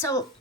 So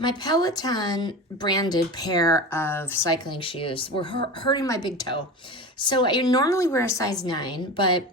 my Peloton branded pair of cycling shoes were hurting my big toe. So I normally wear a size 9, but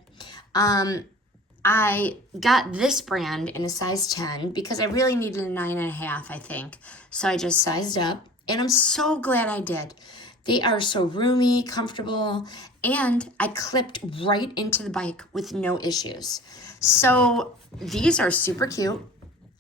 I got this brand in a size 10 because I really needed a 9.5, I think. So I just sized up, and I'm so glad I did. They are so roomy, comfortable, and I clipped right into the bike with no issues. So these are super cute.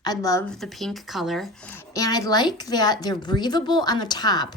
I love the pink color, and I like that they're breathable on the top,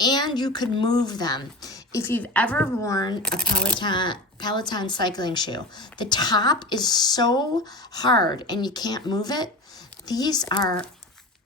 and you could move them. If you've ever worn a Peloton cycling shoe, the top is so hard and you can't move it. These are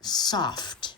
soft.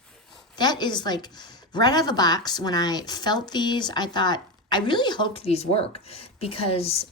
That is like right out of the box. When I felt these, I thought, I really hoped these work because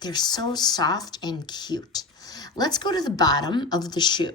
they're so soft and cute. Let's go to the bottom of the shoe.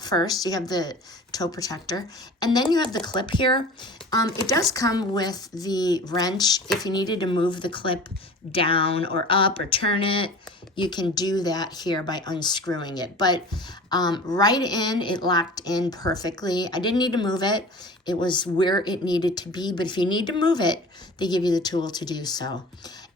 First, you have the toe protector, and then you have the clip here. It does come with the wrench. If you needed to move the clip down or up or turn it, you can do that here by unscrewing it. But right in, it locked in perfectly. I didn't need to move it. It was where it needed to be, but if you need to move it, they give you the tool to do so.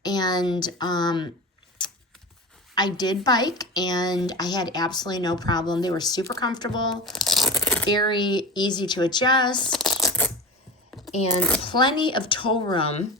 And I did bike, and I had absolutely no problem. They were super comfortable, very easy to adjust, and plenty of toe room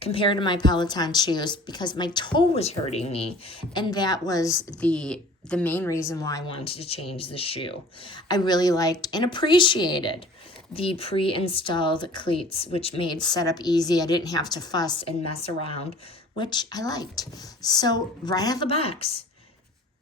compared to my Peloton shoes because my toe was hurting me, and that was the main reason why I wanted to change the shoe. I really liked and appreciated the pre-installed cleats, which made setup easy. I didn't have to fuss and mess around, which I liked. So right out of the box,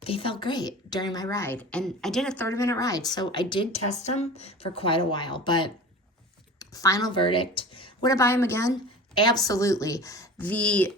they felt great during my ride. And I did a 30-minute ride, so I did test them for quite a while. But final verdict, would I buy them again? Absolutely. The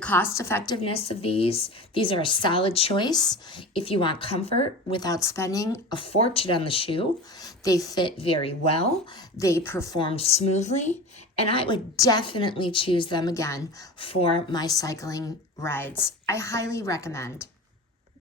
cost effectiveness of these are a solid choice if you want comfort without spending a fortune on the shoe. They fit very well. They perform smoothly, and I would definitely choose them again for my cycling rides. I highly recommend.